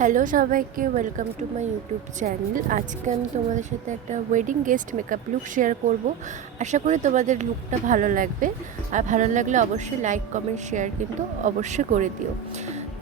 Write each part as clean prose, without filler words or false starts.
Hello সবাইকে, welcome to my YouTube channel. আজকে আমি তোমাদের সাথে একটা wedding guest makeup look share করব। আশা করি তোমাদের লুকটা ভালো লাগবে, আর ভালো লাগলে অবশ্যই লাইক কমেন্ট শেয়ার কিন্তু অবশ্যই করে দিও।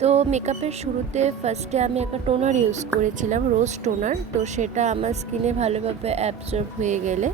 তো মেকআপের শুরুতে ফার্স্টে আমি একটা টোনার ইউজ করেছিলাম, রোজ টোনার। তো সেটা আমার স্কিনে ভালোভাবে অ্যাবজর্ব হয়ে গেলে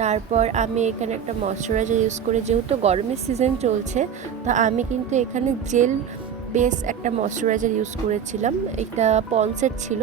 তারপর আমি এখানে একটা ময়শ্চারাইজার ইউজ করে, যেহেতু গরমের সিজন চলছে, তো আমি কিন্তু এখানে জেল বেস একটা ময়শ্চারাইজার ইউজ করেছিলাম। এটা পন্সের ছিল।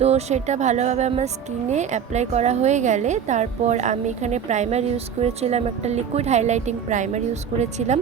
তো সেটা ভালোভাবে আমার স্কিনে অ্যাপ্লাই করা হয়ে গেলে তারপর আমি এখানে প্রাইমার ইউজ করেছিলাম, একটা লিকুইড হাইলাইটিং প্রাইমার ইউজ করেছিলাম।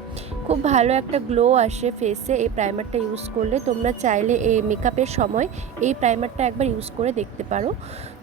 খুব ভালো একটা গ্লো আসে ফেসে এই প্রাইমারটা ইউজ করলে। তোমরা চাইলে এই মেকআপের সময় এই প্রাইমারটা একবার ইউজ করে দেখতে পারো।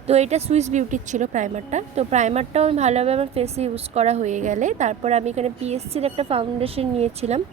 তো এটা সুইস বিউটির ছিল প্রাইমারটা। তো প্রাইমারটাও আমি ভালোভাবে আমার ফেসে ইউজ করা হয়ে গেলে তারপর আমি এখানে পিএসসির একটা ফাউন্ডেশন নিয়েছিলাম।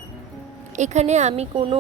এখানে আমি কোনো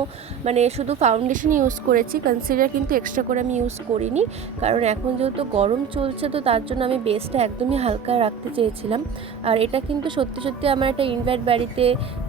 শুধু ফাউন্ডেশন ইউজ করেছি, কনসিলার কিন্তু এক্সট্রা করে আমি ইউজ করিনি, কারণ এখন যেহেতু গরম চলছে তো তার জন্য আমি বেসটা একদমই হালকা রাখতে চেয়েছিলাম। আর এটা কিন্তু সত্যি সত্যি আমার একটা ইনভাইট বাড়িতে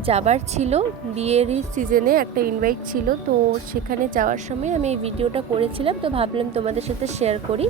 যাবার ছিল, বিয়েরই সিজনে একটা ইনভাইট ছিল। তো সেখানে যাওয়ার সময় আমি এই ভিডিওটা করেছিলাম, তো ভাবলাম তোমাদের সাথে শেয়ার করি।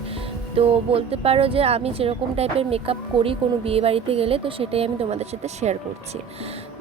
তো বলতে পারো যে আমি যেরকম টাইপের মেকআপ করি কোনো বিয়ে বাড়িতে গেলে, তো সেটাই আমি তোমাদের সাথে শেয়ার করছি।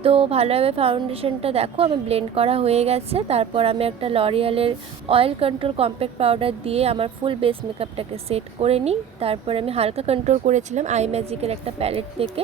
তো ভালোভাবে ফাউন্ডেশনটা দেখো আমার ব্লেন্ড করা হয়ে গেছে। তারপর আমি একটা লরিয়ালের অয়েল কন্ট্রোল কম্প্যাক্ট পাউডার দিয়ে আমার ফুল বেস মেকআপটাকে সেট করে নিই। তারপর আমি হালকা কন্ট্রোল করেছিলাম আই ম্যাজিকের একটা প্যালেট থেকে।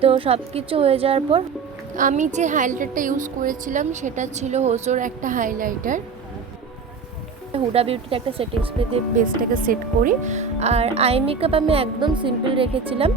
তো সব কিছু হয়ে যাওয়ার পর আমি যে হাইলাইটারটা ইউজ করেছিলাম সেটা ছিল হোজোর একটা হাইলাইটার। হুডা বিউটির একটা সেটিং স্প্রে দিয়ে বেসটাকে সেট করি। আর আই মেকআপ আমি একদম সিম্পল রেখেছিলাম।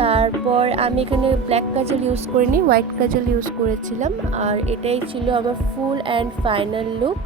তারপর আমি এখানে ব্ল্যাক কাজল ইউজ করিনি, হোয়াইট কাজল ইউজ করেছিলাম। আর এটাই ছিল আমার ফুল অ্যান্ড ফাইনাল লুক।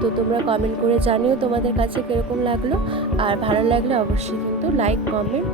তো তোমরা কমেন্ট করে জানিও তোমাদের কাছে কীরকম লাগলো। আর ভালো লাগলে অবশ্যই কিন্তু লাইক কমেন্ট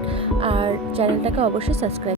আর চ্যানেলটাকে অবশ্যই সাবস্ক্রাইব।